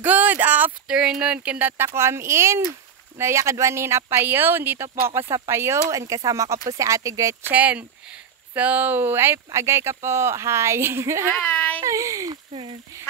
Good afternoon. Kindata ko amin. Nayakadwanin a Payaw. Dito po ako sa Payaw. And kasama ko po si Ate Gretchen. So, ay, agay ka po. Hi. Hi.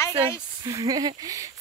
Hi guys.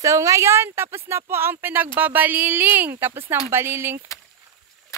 So, ngayon, tapos na po ang pinagbabaliling. Tapos na ang baliling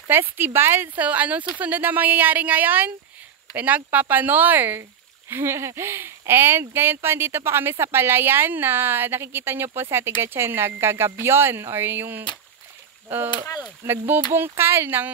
festival. So, anong susunod na mangyayari ngayon? Pinagpapanor. And ngayon po, andito pa kami sa palayan na nakikita nyo po si Ate Gretchen naggagabyon or yung nagbubungkal ng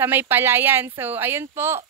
sa may palayan. So, ayun po.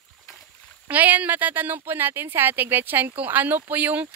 Ngayon, matatanong po natin si Ate Gretchen kung ano po yung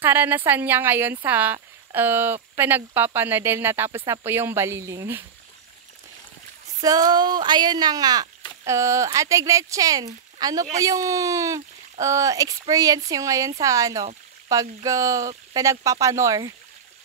karanasan niya ngayon sa pinagpapanadel na tapos na po yung baliling. So, ayun na nga. Ate Gretchen, ano po yung experience nyo ngayon sa pag pinagpapanor?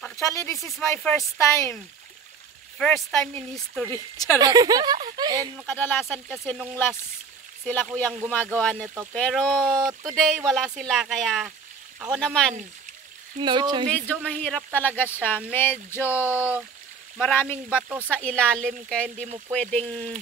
Actually, this is my first time. First time in history. Charot. And kadalasan kasi nung last sila kuyang gumagawa nito. Pero today wala sila kaya ako naman. No so choice. medyo mahirap talaga siya. Medyo maraming bato sa ilalim kaya hindi mo pwedeng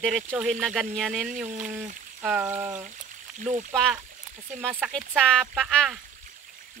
diretsuhin na ganyanin yung lupa kasi masakit sa paa.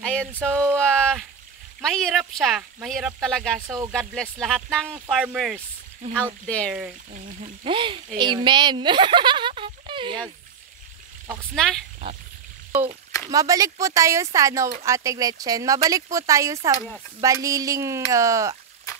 Ayun, so mahirap siya, mahirap talaga. So God bless lahat ng farmers out there. Amen. Yes. Ox na? So, mabalik po tayo sa Ate Gretchen. Mabalik po tayo sa baliling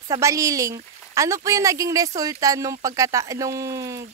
baliling. Ano po yung naging resulta nung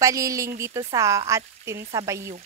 baliling dito sa atin sa Bayu?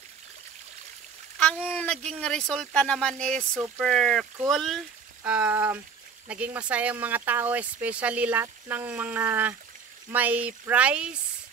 Ang naging resulta naman is super cool. Naging masaya yung mga tao, especially lahat ng mga may prize.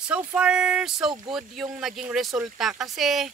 So far, so good yung naging resulta. Kasi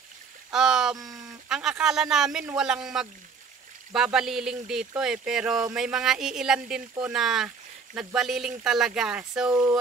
ang akala namin walang magbabaliling dito pero may mga iilan din po na nagbaliling talaga. So,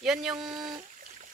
yun yung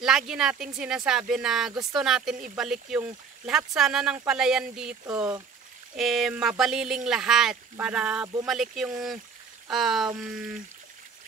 lagi nating sinasabi na gusto natin ibalik yung lahat sana ng palayan dito, mabaliling lahat para bumalik yung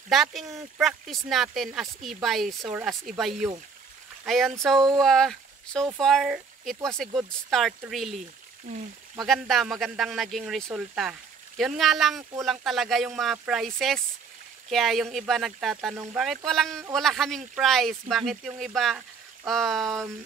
dating practice natin as e-buys or as e-bayo. Ayun, so, so far, it was a good start really. Magandang naging resulta. Yun nga lang, kulang talaga yung mga prizes. Kaya yung iba nagtatanong, bakit wala kaming prize? Bakit yung iba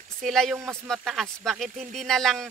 sila yung mas mataas? Bakit hindi na lang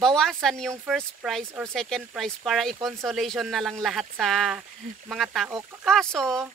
bawasan yung first prize or second prize para i-consolation na lang lahat sa mga tao? Kaso,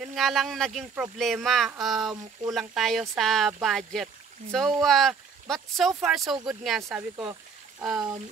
yun nga lang naging problema. Kulang tayo sa budget. So, but so far so good nga, sabi ko.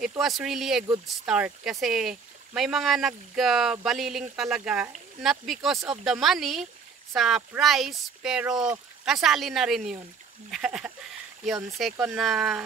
It was really a good start kasi may mga nagbaliling talaga, not because of the money sa price, pero kasali na rin yun. Yun, second na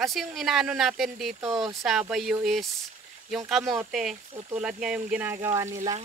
kasi yung inaano natin dito sa Bayu is yung kamote. So tulad nga yung ginagawa nila.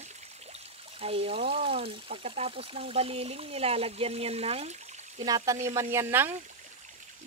Ayun, pagkatapos ng baliling, nilalagyan yan tinataniman yan ng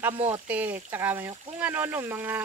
kamote. Tsaka kung mga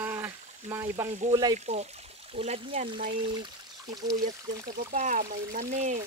ibang gulay po. Tulad niyan, may sibuyas dyan sa baba, may mani,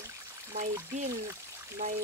may beans, may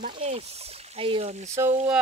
mais. Ayun. So,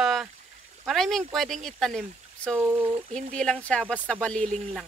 maraming pwedeng itanim. So, hindi lang siya basta baliling lang.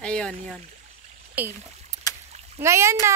Ayun, yun. Okay. Ngayon na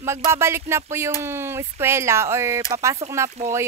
magbabalik na po yung eskwela or papasok na po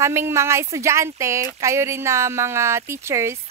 kaming mga estudyante, kayo rin na mga teachers.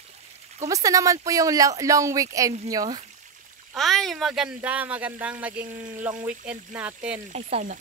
Kumusta naman po yung long weekend nyo? Ay, magandang naging long weekend natin. Ay, sana.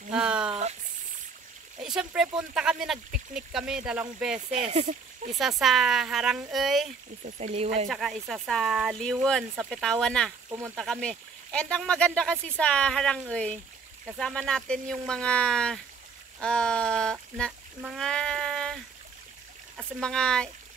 Siyempre nag-picnic kami 2 beses. Isa sa Harangay, Isa sa Liwan. at saka isa sa Liwan, sa Petawa na. Pumunta kami. And ang maganda kasi sa Harangay, kasama natin yung mga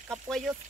kapwa-youth.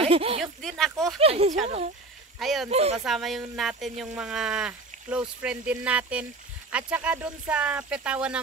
Ay, youth din ako. Ay, charot. Ayun, so kasama natin yung mga close friend din natin. At saka doon sa Petawa na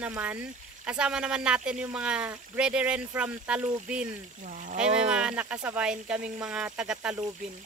naman, kasama naman natin yung mga brethren from Talubin. Wow. Ay may mga nakasabayan kaming mga taga Talubin.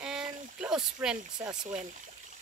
And close friends as well.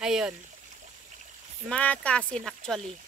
Ayun. Mga cousin actually.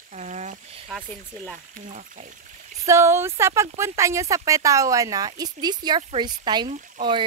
Cousin sila. Okay. So, sa pagpunta nyo sa Petawana, is this your first time or...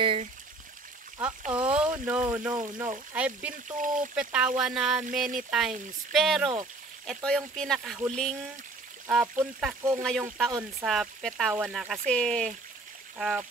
No. I've been to Petawana many times. Pero, ito yung pinakahuling punta ko ngayong taon sa Petawana. Kasi,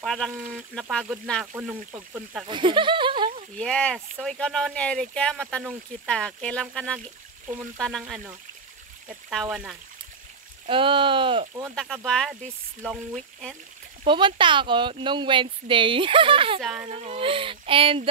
parang napagod na ako nung pagpunta ko dun. Yes. So, ikaw na, Erica, matanong kita. Kailan ka pumunta ng Petawana? Pumunta ka ba this long weekend? Pumunta ako nung Wednesday. Sana, And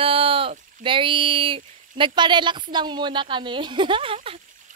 nagpa-relax lang muna kami.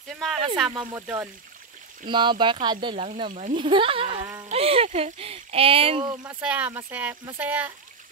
Yung mga kasama mo doon? Mga barkada lang naman. And so, masaya.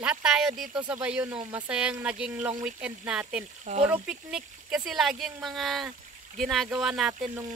Lahat tayo dito sa Bayon, masayang naging long weekend natin. Puro picnic kasi laging mga ginagawa natin nung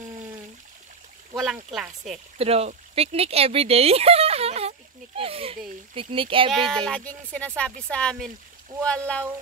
walang klase. True. Picnic every day. Yes, picnic every day. Picnic every Kaya day. laging sinasabi sa amin, walaw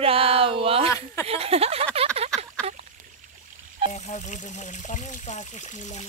rawa. Kami yung process nila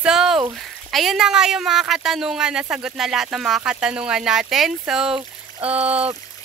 So, ayun na nga yung mga katanungan. Nasagot na lahat ng mga katanungan natin. So,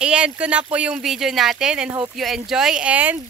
i-end ko na po yung video natin and hope you enjoy and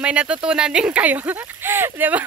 may natutunan din kayo. Diba?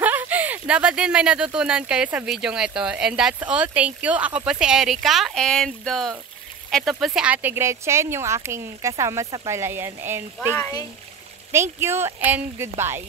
Dapat din may natutunan kayo sa video ng ito. And that's all. Thank you. Ako po si Erica and ito po si Ate Gretchen, yung aking kasama sa palayan. And thank you and goodbye.